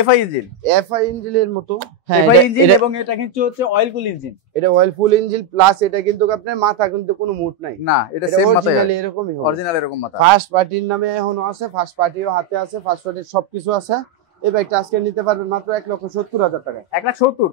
এফআই ইঞ্জিন। এফআই ইঞ্জিনের মতো। হ্যাঁ এফআই ইঞ্জিন এবং এটা কিন্তু হচ্ছে অয়েল কুল ইঞ্জিন। এটা অয়েল ফুল ইঞ্জিন প্লাস এটা কিন্তু আপনার মাথা কিন্তু কোনো মুড নাই। না, এটা সেম মাথা। অরিজিনাল এরকমই হবে। অরিজিনাল এরকম মাথা। ফার্স্ট পার্টির নামে এখনো আছে, ফার্স্ট পার্টিও হাতে আছে, ফার্স্ট পার্টির সবকিছু আছে। এই বাইকটা আজকে নিতে পারবেন মাত্র 1,70,000 টাকায়। 1,70,000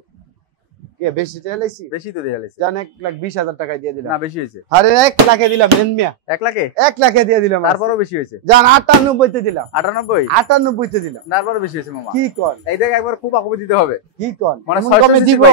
কে বেশি চাইলাইছি? বেশি তো দেখাইছি। জান 1,20,000 টাকায় দিয়ে দিলাম। না বেশি হইছে। আরে 1 লাখে দিলাম নেন মিয়া। 1 লাখে? 1 লাখে দিয়ে দিলাম। তারপরও বেশি হইছে। জান 98 তে দিলাম। 98 তে দিলাম। তারপরও বেশি হইছে মামা। কি কোন? এই দেখে একবার খুব আকবি দিতে হবে। কি কোন? মানে কমে দিব।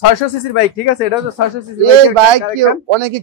600 সিসির বাইক, ঠিক আছে? এটা হচ্ছে 600 সিসির এই বাইক কি অনেকে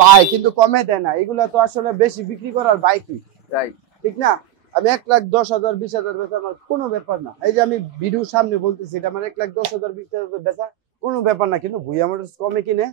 পায় কিন্তু কমে দেয় না। এগুলা তো আসলে বেশি বিক্রি করার বাইকই। রাইট। ঠিক না? আমি 1,10,000 20,000 বেচা আমার কোনো ব্যাপার না। এই যে আমি ভিডিওর সামনে বলতেছি এটা আমার 1,10,000 20,000 বেচা কোনো ব্যাপার না, কিন্তু ভুইয়া মোটরস কমে কিনে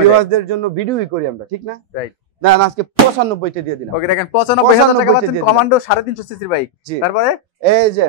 ভিউয়ারদের জন্য ভিডিওই করি আমরা, ঠিক না? রাইট। না আজকে 95 তে দিয়ে দিলাম। ওকে, দেখেন 95,000 টাকা পাচ্ছেন কমান্ডো 350 সিসির বাইক। তারপরে এই যে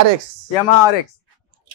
আরএক্স, ইয়ামাহা আরএক্স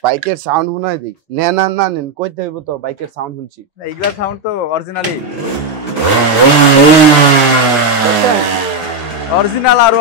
বাইকের সাউন্ড শুনাই দিই। না নেন কইতে হইব তো, বাইকের সাউন্ড শুনছি। এইগুলা সাউন্ড তো অরিজিনালি অরিজিনাল আর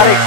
আরএক্স।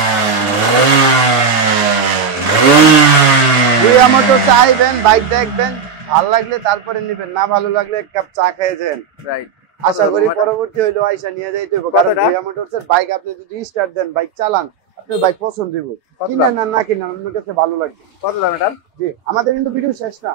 ভুইয়া মোটরস আইবেন, বাইক দেখবেন, ভালো লাগলে তারপরে নিবেন, না ভালো লাগলে এক কাপ চা খেয়ে যান। রাইট। আশা করি পরবর্তী হইলো আইসা নিয়ে যাইতে হইব, কারণ ভুইয়া মোটরসের বাইক আপনি যদি স্টার্ট দেন, বাইক চালান, আপনার বাইক পছন্দ হইব। কিনা না কিনা আপনার কাছে ভালো লাগবে। কত দাম এটা? জি, আমাদের কিন্তু ভিডিও শেষ না।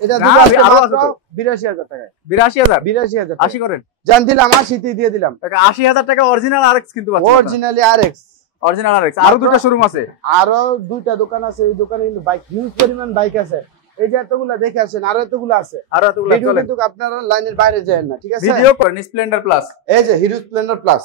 এটা দিলাম মাত্র 82,000 টাকায়। 82,000? 80 করেন। জান দিলাম 80 তে দিয়ে দিলাম। 80,000 টাকা অরিজিনাল আরএক্স কিন্তু পাচ্ছেন। Originally RX. Original RX. আরো দুটো শোরুম আছে। আরো দুইটা দোকান আছে। এই দোকানে কিন্তু বাইক হিউজ পরিমাণ বাইক আছে। এই যে এতগুলা দেখে আসেন, আরো এতগুলা আছে। চলে কিন্তু আপনারা লাইনের বাইরে যাবেন না, ঠিক আছে? ভিডিও করেন। স্প্লেন্ডার প্লাস, এই যে হিরো স্প্লেন্ডার প্লাস,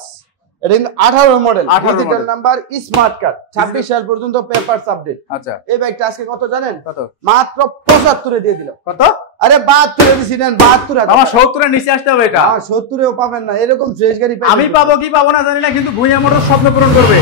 এটা কিন্তু 18 model, digital number, smart card, 26 সাল পর্যন্ত পেপারস আপডেট। আচ্ছা, এই বাইকটা আজকে কত জানেন? কত? মাত্র 75 এ দিয়ে দিলাম। কত? আরে 72 এ দিছিলেন। 72 আমার 70 এর নিচে আসতে হবে এটা। 70 এও পাবেন না, এরকম ফ্রেশ গাড়ি পাবেন। আমি পাবো কি পাবো না জানি না, কিন্তু ভুইয়া মোটর স্বপ্ন পূরণ করবে।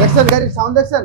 দেখছেন গাড়ির সাউন্ড দেখছেন?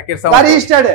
একের সাউন্ড। গাড়ি স্টার্টে,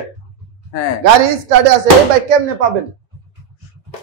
হ্যাঁ গাড়ি স্টার্টে আছে। এই বাইক কেমনে পাবেন?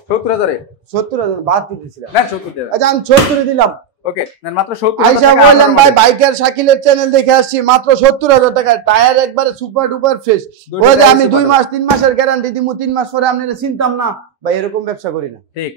70,000 এ। 70,000 72 দিছিলাম। না 70 দেব। আচ্ছা আমি 70 এ দিলাম। ওকে, নেন মাত্র 70,000 আইসা বললেন ভাই বাইকের শাকিলের চ্যানেল দেখে আসছি, মাত্র 70,000 টাকা, টায়ার একবারে সুপার ডুপার ফ্রেশ। ওই যে আমি 2 মাস 3 মাসের গ্যারান্টি দিমু, 3 মাস পরে আপনারা চিনতাম না ভাই, এরকম ব্যবসা করি না। ঠিক।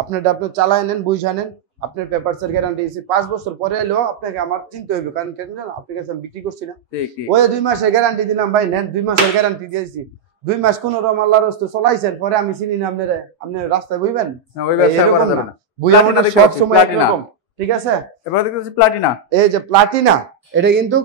আপনারটা আপনি চালায় নেন, বুঝা নেন, আপনার পেপারসের গ্যারান্টি দিছি। 5 বছর পরে এলো আপনাকে আমার চিনতে হইবে, কারণ কেন জানেন আপনার কাছে আমি বিক্রি করছি না। ঠিক। ওই 2 মাসের গ্যারান্টি দিলাম ভাই, নেন 2 মাসের গ্যারান্টি দিয়েছি। 2 মাস কোন রকম আল্লাহর রাস্তে চলাইছেন, পরে আমি চিনি না আপনারা, আপনি রাস্তায় বইবেন না, ওই ব্যবসা করা যাবে না। বুঝা মনে সব সময় এরকম, ঠিক আছে? এবারে দেখতেছি প্লাটিনা। এই যে প্লাটিনা, এটা কিন্তু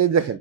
এই দেখেন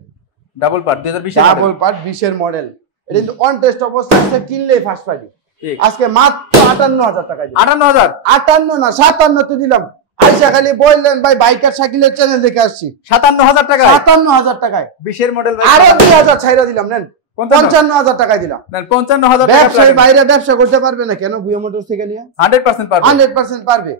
ডাবল পার্ট 2020 এর ডাবল পার্ট 20 এর মডেল। এটা কিন্তু অন টেস্ট অবস্থায় আছে, কিনলেই ফার্স্ট পার্টি। ঠিক। আজকে মাত্র 58,000 টাকা দিলাম। 58,000? 58 না 57 তে দিলাম। আইসা খালি বললেন ভাই বাইকার শাকিলের চ্যানেল দেখে আসছি। 57,000 টাকা? 57,000 টাকায় 20 এর মডেল। আরো 2,000 ছাইরা দিলাম, নেন 55,000 টাকায় দিলাম। নেন 55,000 টাকা। ব্যবসায়ী বাইরে ব্যবসা করতে পারবে না কেন? ভুইয়া মোটরস থেকে নিয়ে 100% পারবে। 100% পারবে।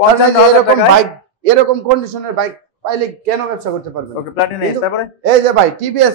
55,000 এরকম বাইক, এরকম কন্ডিশনের বাইক পাইলে কেন ব্যবসা করতে পারবে? ওকে, প্লাটিনা। তারপরে এই যে ভাই TVS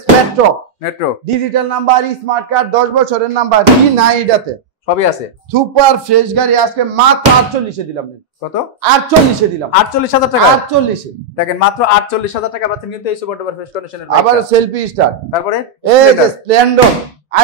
metro, digital number, smart card, 10 বছরের নাম্বার, কি নাই এটাতে? সবই আছে। সুপার ফ্রেশ গাড়ি আজকে মাত্র 48 এ দিলাম। কত? 48 এ দিলাম। 48,000 টাকা? 48 এ দেখেন, মাত্র 48,000 টাকা পাচ্ছেন কিন্তু এই সুপার ডুপার ফ্রেশ কন্ডিশনের বাইক। আবার সেলফি স্টার্ট। তারপরে এই যে Splendor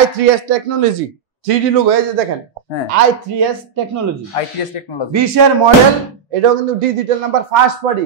i3s technology 3D logo, এই যে দেখেন i3s টেকনোলজি, i3s টেকনোলজি 20 এর মডেল। এটাও কিন্তু ডিজিটাল নাম্বার, ফার্স্ট পার্টি।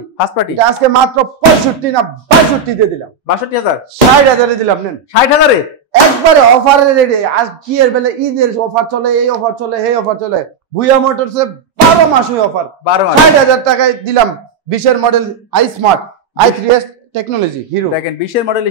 এটা আজকে মাত্র 65 না 62 দিয়ে দিলাম। 62,000? 60,000 এ দিলাম। নেন 60,000 এ একবারে অফারে রেডি। আজ কি এর বেলা ঈদের অফার চলে, এই অফার চলে, এই অফার চলে। ভুইয়া মোটরসে 12 মাসই অফার। 12 মাস। 60,000 টাকায় দিলাম 20 এর model I smart i3s technology hero. দেখেন 20 এর মডেল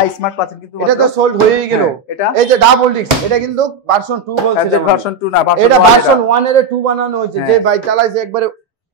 আই স্মার্ট পাচ্ছেন কিন্তু এটা তো সোল্ড হয়েই গেল। এটা এই যে ডাবল ডিস্ক, এটা কিন্তু ভার্সন 2 বলছে। এটা ভার্সন 2 না, এটা ভার্সন 1 এর 2 বানানো হয়েছে। যে ভাই চালাইছে একবারে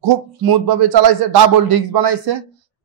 খুব স্মুথ ভাবে চালাইছে, ডাবল ডিস্ক বানাইছে,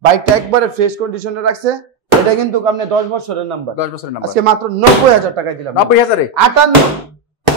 বাইকটা একবারে ফ্রেশ কন্ডিশনে রাখছে। এটা কিন্তু আপনি 10 বছরের নাম্বার। 10 বছরের নাম্বার। আজকে মাত্র 90,000 টাকায় দিলাম। 90,000 এ 58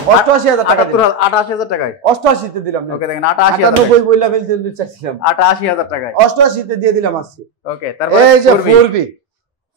88,000 টাকা, 88,000 টাকায় 88 তে দিলাম। ওকে দেখেন 88,000 98 বইলা ফেলতে চাইছিলাম, 88,000 টাকায় 88 তে দিয়ে দিলাম আজকে। ওকে তারপর এই যে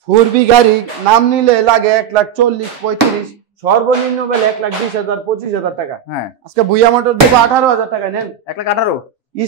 4B গাড়ি নাম নিলে লাগে 1,40,35, সর্বনিম্ন বেলে 1,20,000 25,000 টাকা। হ্যাঁ আজকে ভুইয়া মোটর দিব 18,000 টাকা নেন। 1,18,000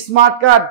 স্মার্ট কার্ড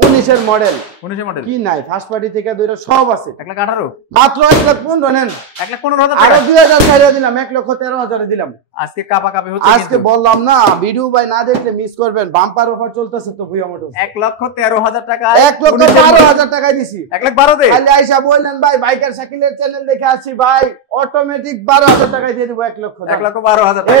19 এর মডেল, 19 মডেল কি নাই ফার্স্ট পার্টি থেকে দুইটা সব আছে। 1,18,000 মাত্র 1,15,000 নেন। 1,15,000 আরো টাকা 2,000 ছাড়িয়ে দিলাম, 1,13,000 দিলাম। আজকে কাপাকাপি হচ্ছে। আজকে বললাম না ভিডিও ভাই না দেখলে মিস করবেন, বাম্পার অফার চলতেছে তো ভুইয়া মোটর। 1,13,000 টাকা, 1,12,000 টাকা দিছি। 1,12,000 দে খালি আইসা বললেন ভাই বাইকার সাইকেলের চ্যানেল দেখে আসছি ভাই, অটোমেটিক 12,000 টাকায় দিয়ে দিব 1 লক্ষ। 1,12,000 এই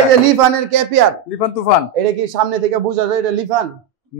টাকা। যে লিফানের ক্যাপিয়ার, লিফান তুফান, এটা কি সামনে থেকে বুঝা যায় এটা লিফান?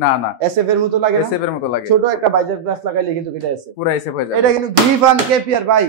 না না এসএফ এর মতো লাগে না, এসএফ এর মতো লাগে, ছোট একটা বাইজার গ্লাস লাগাইলে কিন্তু এটা এসএফ, পুরো এসএফ হয়ে যায়। এটা কিন্তু লিফান ক্যাপিয়ার ভাই।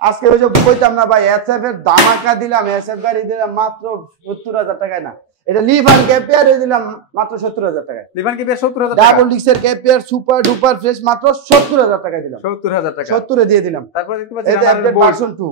আজকে ওই যে কইতাম না ভাই এসএফ এর ধামাকা দিলাম, এসএফ গাড়ি দিলাম মাত্র 70,000 টাকায় না, এটা লিফান ক্যাপিয়ার দিলাম মাত্র 70,000 টাকায়। লিফান ক্যাপিয়ার 70,000 টাকা, ডাবল ডিক্সের ক্যাপিয়ার সুপার ডুপার ফ্রেশ মাত্র 70,000 টাকায় দিলাম। 70,000 টাকা 70 এ দিয়ে দিলাম। তারপর দেখতে এই যে পাচ্ছেন আপডেট ভার্সন 2,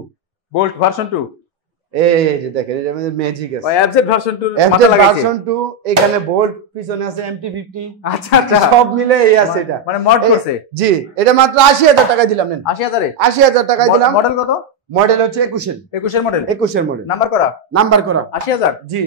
বোল্ট ভার্সন 2, এই যে দেখেন এটার মধ্যে ম্যাজিক আছে। ভাই এফজেড ভার্সন 2 মাথা আপডেট লাগাইছে। ভার্সন 2 এখানে বোল্ট, পিছনে আছে MT50, আচ্ছা আচ্ছা সব মিলে এই আছে এটা, মানে মড করছে। জি এটা মাত্র 80,000 টাকায় দিলাম নেন। 80,000 এ 80,000 টাকায় দিলাম। মডেল কত? মডেল হচ্ছে 21 এর, 21 এর মডেল, 21 এর মডেল, নাম্বার করা, নাম্বার করা। 80,000 জি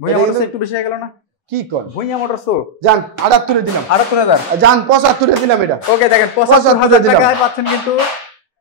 ভুইয়া মোটরস একটু বেশি হয়ে গেল না? কি কোন ভুইয়া মোটরস তো জান 78 এ দিলাম, 78,000। জান 75 এ দিলাম এটা। ওকে দেখেন 75,000 টাকায় পাচ্ছেন কিন্তু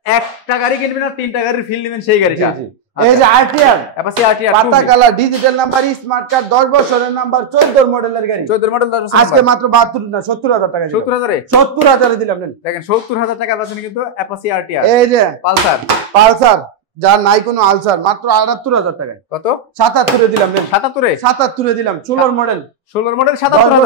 একটা গাড়ি কিনবেন আর 3টা গাড়ির ফিল নেবেন সেই গাড়িটা। জি এই যে আরটিআর অ্যাপাচি আরটিআর পাতা colour digital number smart card 10 বছরের নাম্বার 14 মডেলের গাড়ি, 14 মডেল 10 বছর আজকে মাত্র 72 না 70,000 টাকা দিলাম। 70,000 এ 70,000 এ দিলাম নেন। দেখেন 70,000 টাকা পাচ্ছেন কিন্তু অ্যাপাচি আরটিআর। এই যে পালসার, পালসার যার নাই কোনো আলসার মাত্র 78,000 টাকায়। কত? 77 এ দিলাম নেন। 77 এ 77 এ দিলাম 16 মডেল, 16 মডেল 10 77,000,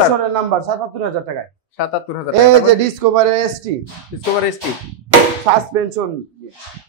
বছরের নাম্বার 77,000 টাকায়। 77,000 এই টাকা। যে discover ST discover ST, suspension,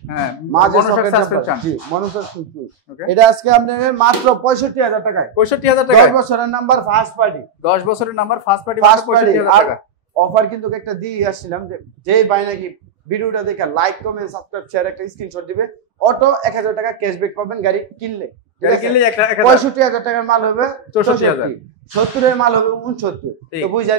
হ্যাঁ মাঝে মনোশক সকেট সাসপেনশন, জি মনোসাসপেনশন, ওকে এটা আজকে আপনি মাত্র 65,000 টাকায়। 65,000 টাকা, 10 বছরের নাম্বার ফার্স্ট পার্টি, 10 বছরের number first party, first party. 65,000 আর টাকা। অফার কিন্তু একটা দিয়ে আসছিলাম যে যেই ভাই নাকি ভিডিওটা দেখে লাইক কমেন্ট সাবস্ক্রাইব শেয়ার একটা স্ক্রিনশট দিবে, অটো 1000 টাকা ক্যাশব্যাক পাবেন গাড়ি কিনলে। গাড়ি কিনলে 1,000, 65,000 টাকার মাল হবে 64,000, 70 এর মাল হবে 69। তো বুঝে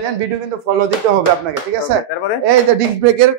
যান ভিডিও কিন্তু ফলো দিতে হবে আপনাকে, ঠিক আছে? তারপরে এই যে ডিস্ক ব্রেকের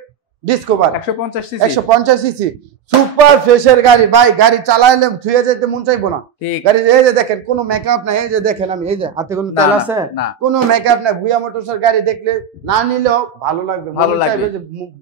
ডিসকভার 150 সিসি, 150 সিসি সুপার ফ্রেশের গাড়ি ভাই, গাড়ি চালাইলে ধুয়ে যেতে মন চাইবো না। ঠিক গাড়ি এই যে দেখেন কোনো মেকআপ নাই, এই যে দেখেন আমি এই যে হাতে কোনো তেল আছে না, কোনো মেকআপ নাই। ভুইয়া মোটরসের গাড়ি দেখলে না নিলেও ভালো লাগবে, ভালো মনে লাগবে। চাইবে যে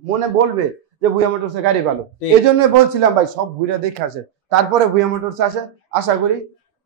মনে বলবে যে ভুইয়া মোটরসের গাড়ি ভালো। এই জন্যই বলছিলাম ভাই সব ঘুরে দেখে আসে, তারপরে ভুইয়া মোটরস আসে, আশা করি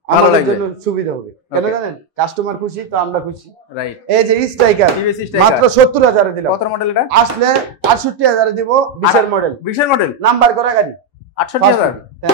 ভালো আমাদের লাগবে, জন্য সুবিধা হবে। কেন জানেন? কাস্টমার খুশি তো আমরা খুশি। রাইট। এই যে স্ট্রাইকার টিভিএস স্ট্রাইকার মাত্র 70,000 এ দিলাম। কত মডেল এটা? আসলে 68,000 এ দিব, 20 এর মডেল, 20 এর মডেল, নাম্বার করা গাড়ি 68,000,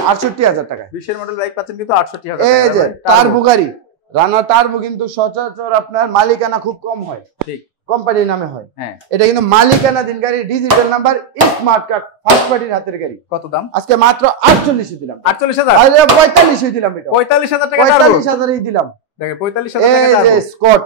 68,000 টাকায়। 20 এর মডেল বাইক পাচ্ছেন কিন্তু 68,000 এই টাকা। যে টার্বো গাড়ি, রানা টার্বো কিন্তু সচরাচর আপনার মালিকানা খুব কম হয়, ঠিক কোম্পানির নামে হয়। হ্যাঁ এটা কিন্তু মালিকানা দিন গাড়ি, digital number, smart card, first পার্টির হাতের গাড়ি। কত দাম? আজকে মাত্র 48 দিলাম। 48,000, আরে 45 দিলাম, এটা 45,000 টাকা টার্বো। 45,000 দিলাম। দেখেন 45,000 এই টাকা যে টার্বো, স্কট,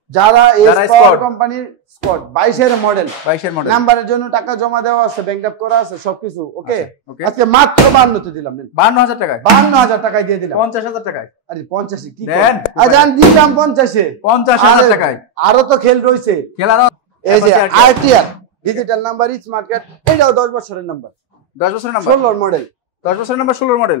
যারা যারা স্কট স্কট কোম্পানির স্কট 22 এর মডেল, 22 এর মডেল, নাম্বারের জন্য টাকা জমা দেওয়া আছে, ব্যাংক আপ করা আছে সবকিছু ওকে। ওকে আজকে মাত্র 52 তে দিলাম, 52,000 টাকায়, 52,000 টাকায় দিয়ে দিলাম। 50,000 টাকায়, আরে 50 কি দেন আজান দিলাম 50 এ, 50,000 টাকায়। আরো তো খেল রয়েছে। খেলানো এই যে RTR digital number, smart card, এটাও 10 বছরের নাম্বার, 10 বছরের নাম্বার, 16 মডেল, 10 বছরের নাম্বার, 16 মডেল।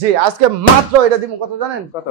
জি আজকে মাত্র এটা দিব কত জানেন? কত?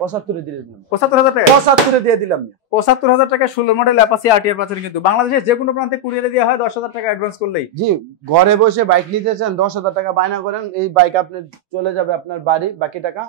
75 এ দিয়ে দিলাম। 75,000 টাকা, 75 এ দিয়ে দিলাম। 75,000 টাকা 16 মডেল অ্যাপাচি আরটিআর পাচ্ছেন কিন্তু বাংলাদেশের যে কোনো প্রান্তে কুরিয়ারে দেওয়া হয় 10,000 টাকা অ্যাডভান্স করলেই। জি ঘরে বসে বাইক নিতে চান 10,000 টাকা বায়না করেন, এই বাইক আপনি চলে যাবে আপনার বাড়ি, বাকি টাকা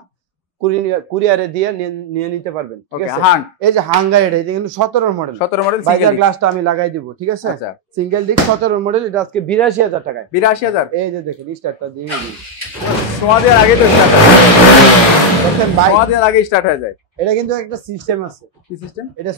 কুরিয়ারে দিয়ে নিয়ে নিতে পারবেন, ঠিক আছে? এই যে হাঙ্গা এটা কিন্তু 17 মডেল, 17 মডেল বাইকের গ্লাসটা আমি লাগাই দিব, ঠিক আছে? আচ্ছা সিঙ্গেল ডিস্ক 17 মডেল, এটা আজকে 82,000 টাকায়। 82,000, এই যে দেখেন স্টার্টটা দিয়ে দিই, সোয়া দেওয়ার আগে তো স্টার্ট হয়, দেখেন বাইক সোয়া দেওয়ার আগে স্টার্ট হয়ে যায়। এটা কিন্তু একটা সিস্টেম আছে। কি সিস্টেম? এটা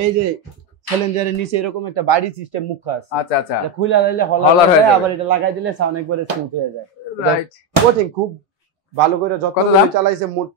এই যে চ্যালেঞ্জারের নিচে এরকম একটা বাড়ি সিস্টেম মুখা আছে, আচ্ছা আচ্ছা, এটা খুলে দিলে হলার হলার হয়ে হয়, যাবে। আবার এটা লাগাই দিলে সাউন্ড একবারে স্মুথ হয়ে যায়। রাইট। কোটিং খুব ভালো করে যত্ন কত করে দাম? চালাইছে, মুড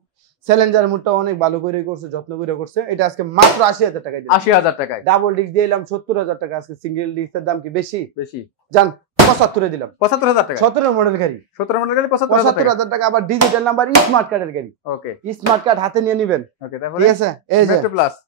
চ্যালেঞ্জার মুডটা অনেক ভালো করে করছে, যত্ন করে করছে। এটা আজকে মাত্র 80,000 টাকায় দিলাম। 80,000 টাকায়, ডাবল ডিস্ক দিয়ে দিলাম 70,000 টাকা। আজকে সিঙ্গেল ডিস্কের দাম কি বেশি? বেশি জান 75 দিলাম 75000 টাকা 17 মডেল গাড়ি 17 মডেল গাড়ি 75000 টাকা আবার ডিজিটাল নাম্বার স্মার্ট কার্ডের গাড়ি ওকে স্মার্ট কার্ড হাতে নিয়ে নেবেন ওকে তারপরে ঠিক আছে এই যে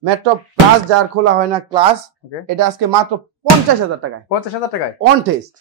মেট্রো প্লাস যার খোলা হয় না ক্লাস এটা আজকে মাত্র 50000 টাকায় 50000 টাকায় অন টেস্ট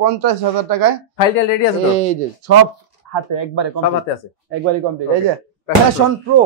50000 টাকায় ফাইলটা রেডি আছে তো এই যে সব হাতে একবারে কমপ্লিট সব হাতে আছে একবারে কমপ্লিট এই যে ফ্যাশন প্রো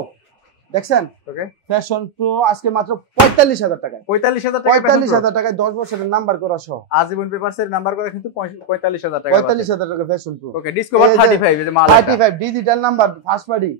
দেখছেন ওকে ফ্যাশন প্রো আজকে মাত্র 45000 টাকায় 45000 টাকায় 10 বছরের নাম্বার করা সহ আজীবন পেপারসের নাম্বার করা কিন্তু 45000 টাকা 45000 টাকা ফ্যাশন প্রো ওকে ডিসকভার 35 এই যে মাল 35 ডিজিটাল নাম্বার ফার্স্ট পার্টি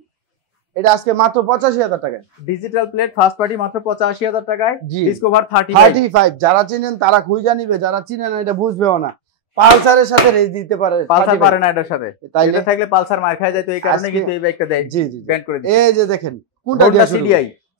এটা আজকে মাত্র 85000 টাকায় ডিজিটাল প্লেট ফার্স্ট পার্টি মাত্র 85000 টাকায় ডিসকভার 35 যারা চিনেন তারা খুঁজে নিবে যারা চিনে না এটা বুঝবেও না পালসারের সাথে রেস দিতে পারে পালসার পারে না এটার সাথে তাইলে থাকলে পালসার মার খায় যায় তো এই কারণে কিন্তু এই বাইকটা দেয় জি ব্যান্ড করে দিই এই যে দেখেন কোনটা দিয়ে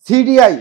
সিডিআই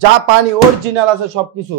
জাপানি অরিজিনাল আছে সবকিছু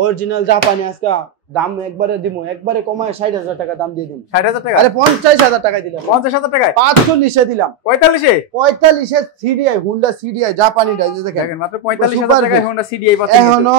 অরিজিনাল জাপানি আজকে দাম একবারে দিমু একবারে কমায় 60000 টাকা দাম দিয়ে দিন 60000 টাকা আরে 50000 টাকায় দিলাম 50000 টাকায় 45 এ দিলাম 45 এ সিডিআই হুন্ডা সিডিআই জাপানিটা দেখেন মাত্র 45000 টাকায় হুন্ডা সিডিআই পাচ্ছেন এখনো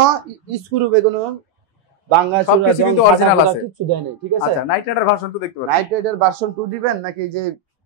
স্ক্রু বেগুন বাংলা চূড়া কিন্তু অরিজিনাল আছে কিছু দেয় নাই ঠিক আছে আচ্ছা নাইট রাইডার ভার্সন 2 দেখতে পাচ্ছেন নাইট রাইডার ভার্সন 2 দিবেন নাকি যে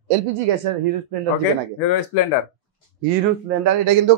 এলপিজি গ্যাসের হিরো স্প্লেন্ডার দিবেন নাকি হিরো স্প্লেন্ডার এটা কিন্তু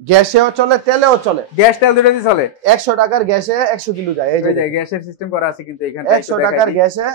গ্যাসেও চলে তেলেও চলে গ্যাস তেল দুটোই চলে 100 টাকার গ্যাসে 100 কিলো যায় এই যে গ্যাসের সিস্টেম করা আছে কিন্তু এখানে 100 টাকার গ্যাসে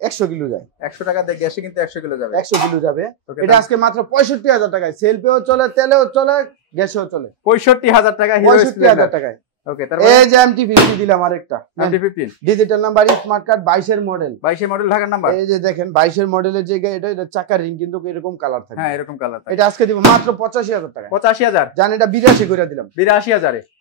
100 কিলো যায় 100 টাকা দিয়ে গ্যাসে কিন্তু 100 কিলো যাবে 100 কিলো যাবে এটা আজকে মাত্র 65000 টাকায় সেলফেও চলে তেলেও চলে গ্যাসেও চলে 65000 টাকা হিরো স্প্লেন্ডার 65000 টাকায় ওকে তারপর এই যে MT50 দিলাম আরেকটা MT15 digital number smart card 22 এর মডেল 22 এর মডেল ঢাকার নাম্বার এই যে দেখেন 22 এর মডেলের জায়গায় এটা চাকার রিং কিন্তু এরকম কালার থাকে হ্যাঁ এরকম কালার থাকে এটা আজকে দিব মাত্র 85000 টাকা 85000 জান এটা 82 করে দিলাম 82000 এ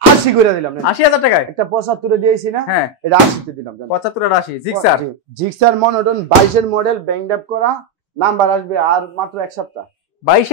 80 করে দিলাম 80000 টাকায় একটা 75 এ দিয়েছি না হ্যাঁ এটা 80 তে দিলাম 75 আর 80 জিক্সার মনোটন 22 এর মডেল ব্যাংক আপ করা নাম্বার আসবে আর মাত্র এক সপ্তাহ 22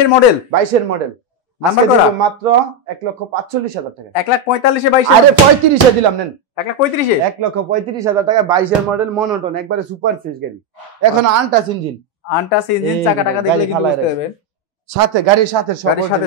এর মডেল নাম্বার করা মাত্র 1,45,000 টাকা 1,45,000 এ 22 আরে 35 এ দিলাম নেন 1,35,000 এ 1,35,000 টাকা 22 এর মডেল মনোটন একবারে সুপার ফ্রেশ গাড়ি এখন আনটাচ ইঞ্জিন চাকা টাকা দেখলে কি বুঝতে পারবেন সাথে গাড়ির সাথে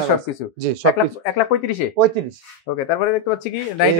সবকিছু জি সবকিছু 1,35,000 35 ওকে তারপরে দেখতে পাচ্ছি কি নাইট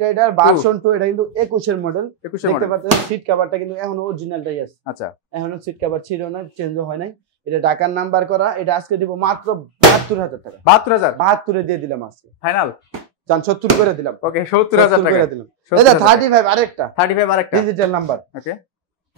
রাইডার ভার্সন 2 এটা কিন্তু 21 এর মডেল দেখতে পাচ্ছেন সিট কভারটা কিন্তু এখনো অরিজিনালটাই আছে আচ্ছা এখনো সিট কভার ছিল না চেঞ্জ হয় নাই এটা ঢাকার নাম্বার করা এটা আজকে দিব মাত্র 72000 টাকা 72 এ দিয়ে দিলাম আজকে ফাইনাল জান 70 করে দিলাম ওকে 70000 টাকা করে দিলাম এটা 35 আরেকটা ডিজিটাল নাম্বার ওকে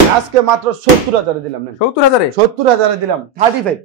আজকে মাত্র 70000 এ দিলাম না 70000 এ দিলাম 70000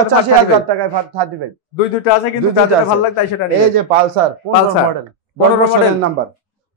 85000 টাকায় 35 দুইটা আছে কিন্তু যাদের ভালো লাগে তাই সেটা নিয়ে এই যে পালসার 15 মডেল 15 মডেল নাম্বার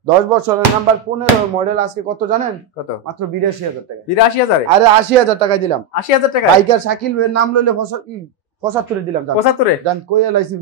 10 বছরের নাম্বার 15 মডেল আজকে কত জানেন কত মাত্র 82000 টাকা 82000 আরে 80000 টাকা দিলাম 80000 টাকা বাইকার শাকিল এর নাম লইলে 75 দিলাম 75 জান কইয়া লাইছি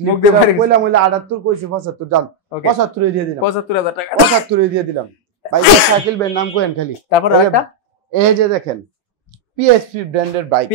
মুখ দিয়ে কইলাম হইলে 78 কইছি 75 জান 75 দিয়ে দিলাম 75000 টাকা 75 দিয়ে দিলাম বাইকার শাকিল এর নাম কইেন খালি তারপর আরেকটা এই যে দেখেন পিএসপি ব্র্যান্ডের বাইক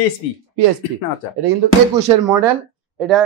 পিএসপি আচ্ছা এটা কিন্তু 21 এর মডেল এটা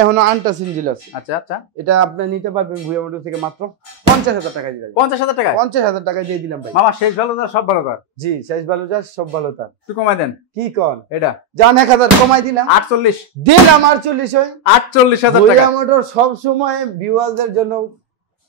এখনো আনটাচ ইঞ্জিন আছে আচ্ছা এটা আপনি নিতে পারবেন ভুয়া মোটর থেকে মাত্র 50000 টাকা দিয়ে 50000 টাকা দিয়ে দিলাম ভাই মামা শেষ ভালো তার সব ভালো তার জি শেষ ভালো তার সব ভালো তার একটু কমাই দেন কি কোন এটা জান 1000 কমাই দিলাম 48 দিলাম 48 হয় 48000 টাকা ভুয়া মোটর সব সময় ভিউয়ারদের জন্য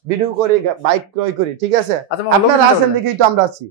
ভিডিও করে বাইক ক্রয় করি ঠিক আছে আপনারা আছেন দেখেই তো আমরা আছি